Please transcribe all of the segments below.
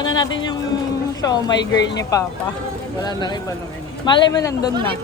Paano natin yung show my girl ni Papa? Wala na rin, paano ngayon? Malay mo nandun na.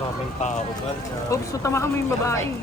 Daming tao ba? Oops, so tama kami yung babae.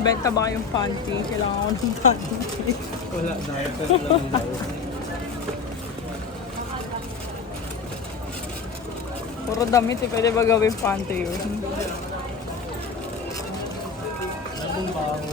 Benta ba kayong panty? Kailangan ko ng panty. Wala na, ito lang daw. Puro damit eh. Pwede ba gawin panty yun? Nabong bago.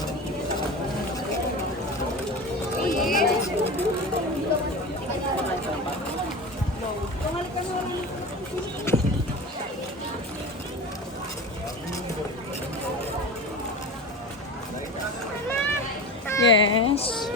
Yes.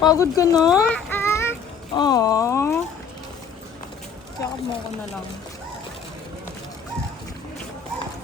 Pagod ka na? Aww. Yakap mo ko na lang.